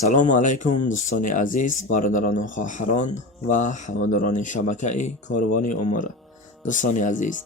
салому алайкум дӯстони азиз, бародарону хоҳарон ва ҳаводорони шабакаи Корвони Умр. Дӯстони азиз,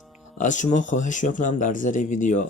аз шумо хоҳиш мекунам дар зери видео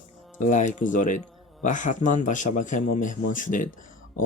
лайк гузоред ва ҳатман ба шабакаи мо меҳмон шудед.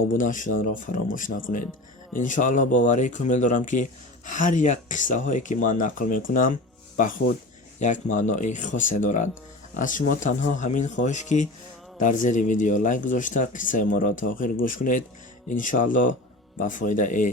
Обуна шуданро фаромӯш накунед. Иншоалло боварӣ комил дорам ки ҳар як қиссаҳое ки ман нақл мекунам ба худ як маънои хосе дорад. аз шумо танҳо ҳамин хоҳиш ки дар зери видео лайк гузошта қиссаи моро то охир гӯш кунед. иншоалло ба фоидаи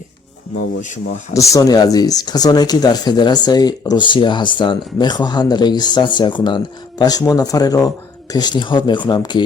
мо ва шумо ҳаст. дӯстони азиз, касоне ки дар Федератсияи Русия ҳастанд мехоҳанд регистратсия кунанд, ба шумо нафареро пешниҳод мекунам ки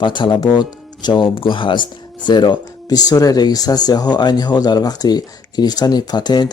ба талабот ҷавобгӯ ҳаст, зеро бисёре регистратсияҳо айни ҳол дар вақти гирифтани патент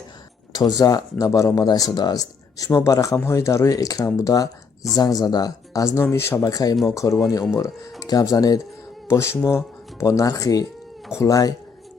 тоза набаромада истодааст. шумо ба рақамҳои дар рӯи экран буда занг зада аз номи шабакаи мо Корвони Умр гап занед. бо шумо бо нархи қулай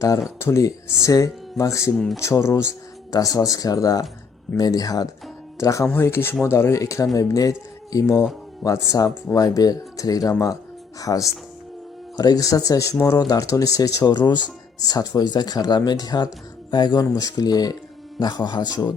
дар тӯли 3 максимум 4 рӯз дастрас карда медиҳад. рақамҳое ки шумо дар рӯи экран мебинед имо, ватсап, вайбер, телеграма ҳаст. регистратсияи шуморо дар тӯли 3-4 рӯз 100% карда медиҳад ва ягон мушкилие нахоҳад шуд.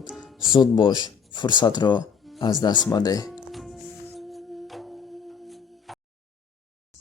зуд бош, фурсатро аз даст надеҳ.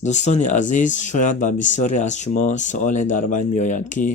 дӯстони азиз, шояд ба бисёре аз шумо суоле дар байн меояд ки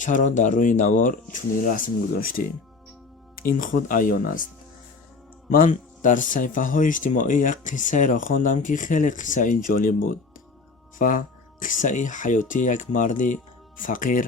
чаро дар рӯи навор чунин расм гузоштӣ. ин худ аён аст. ман дар саҳифаҳои иҷтимоӣ як қиссаеро хондам ки хеле қиссаи ҷолиб буд ва қиссаи ҳаёти як марди фақир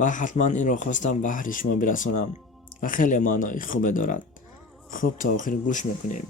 ва ҳатман инро хостам баҳри шумо бирасонам ва хеле маънои хубе дорад. хуб, то охир гӯш мекунем.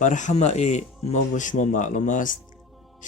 бар ҳамаи мо ва шумо маълум аст,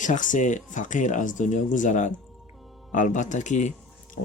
шахсе фақир аз дунё гузарад, албатта ки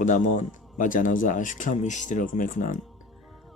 одамон ба ҷанозааш кам иштирок мекунанд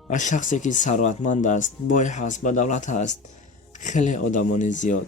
ва шахсе ки сарватманд аст, бой ҳаст, ба давлат ҳаст, хеле одамони зиёд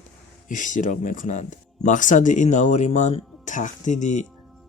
иштирок мекунанд. мақсади ин навори ман таҳдиди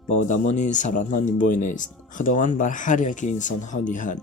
ба одамони сарватманди бой нест. худованд бар ҳар яки инсонҳо диҳад,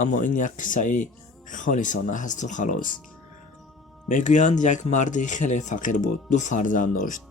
аммо ин як қиссаи холисона ҳасту халос. мегӯянд як марди хеле фақир буд, 2 фарзанд дошт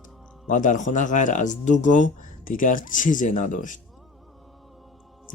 ва дар хона ғайр аз 2 гов дигар чизе надошт.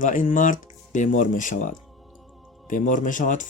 ва ин мард бемор мешавад.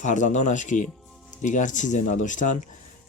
фарзандонаш ки дигар чизе надоштанд,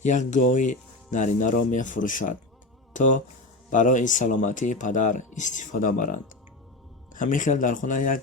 як гови наринаро мефурӯшад то барои саломатии падар истифода баранд. ҳамин хел дар хона як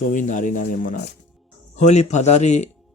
гови нарина мемонад. ҳоли падари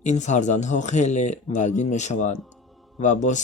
ин фарзандҳо хеле валбин мешавад ва боз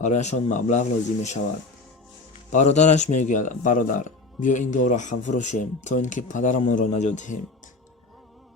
барояшон маблағ лозим мешавад. бародараш мегӯяд: бародар, биё ин говро ҳам фурӯшем, то ин ки падарамонро наҷот диҳем.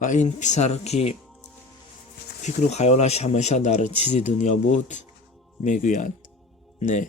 ва ин писар ки фикру хаёлаш ҳамеша дар чизи дунё буд, мегӯяд: не,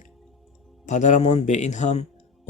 падарамон бе ин ҳам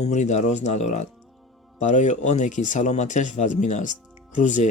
умри дароз надорад. барои оне ки саломатиаш вазмин аст, рӯзе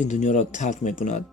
ин дунёро тарк мекунад.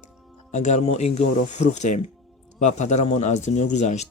агар мо ин говро фурӯхтем ва падарамон аз дунё гузашт,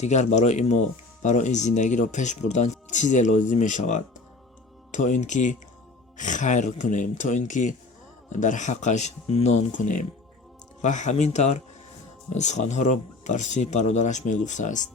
дигар барои мо барои зиндагиро пеш бурдан чизе лозим мешавад, то ин ки хайр кунем, то ин ки дар ҳаққаш нон кунем. ва ҳамин тавр суханҳоро бар сӯи бародараш мегуфтааст.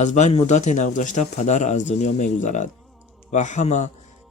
аз байн муддате нагузашта падар аз дунё мегузарад ва ҳама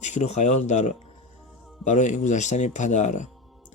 фикру хаёл барои гузаштани падар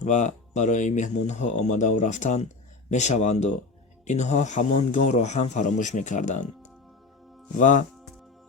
ва барои меҳмонҳо омадаvu рафтан мешаванду инҳо ҳамон говро ҳам фаромӯш мекарданд. ва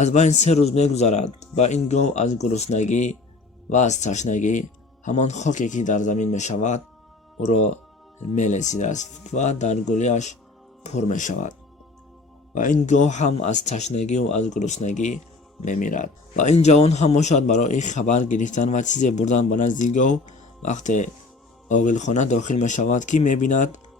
аз байн 3 рӯз мегузарад ва ин гов аз гуруснагӣ ва аз ташнагӣ ҳамон хоке ки дар замин мешавад ӯро мелесидааст ва дар гӯлияш пур мешавад. ва ин гов ҳам аз ташнагиву аз гуруснагӣ мемирад. ва ин ҷавон ҳам бошад барои хабар гирифтан ва чизе бурдан ба назди гов вақте оғилхона дохил мешавад, ки мебинад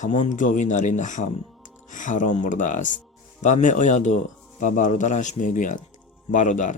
ҳамон гови нарина ҳам ҳаром мурдааст. ва меояду ба бародараш мегӯяд: бародар,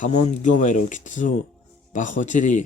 ҳамон говеро ки ту ба хотири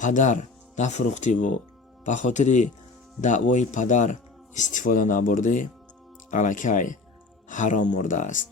падар нафурӯхтиву ба хотири даъвои падар истифода набурдӣ, алакай ҳаром мурдааст.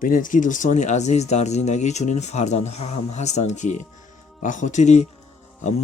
бинед ки дӯстони азиз, дар зиндагӣ чунин фарзандҳо ҳам ҳастанд ки ба хотири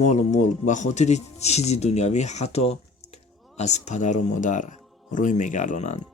молу мулк, ба хотири чизи дунявӣ ҳатто аз падару модар рӯй мегардонанд.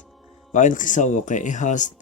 ва ин қисса воқеӣ ҳаст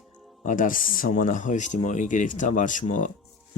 ва дар сомонаҳои иҷтимоӣ гирифта бар шумо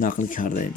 нақл кардем.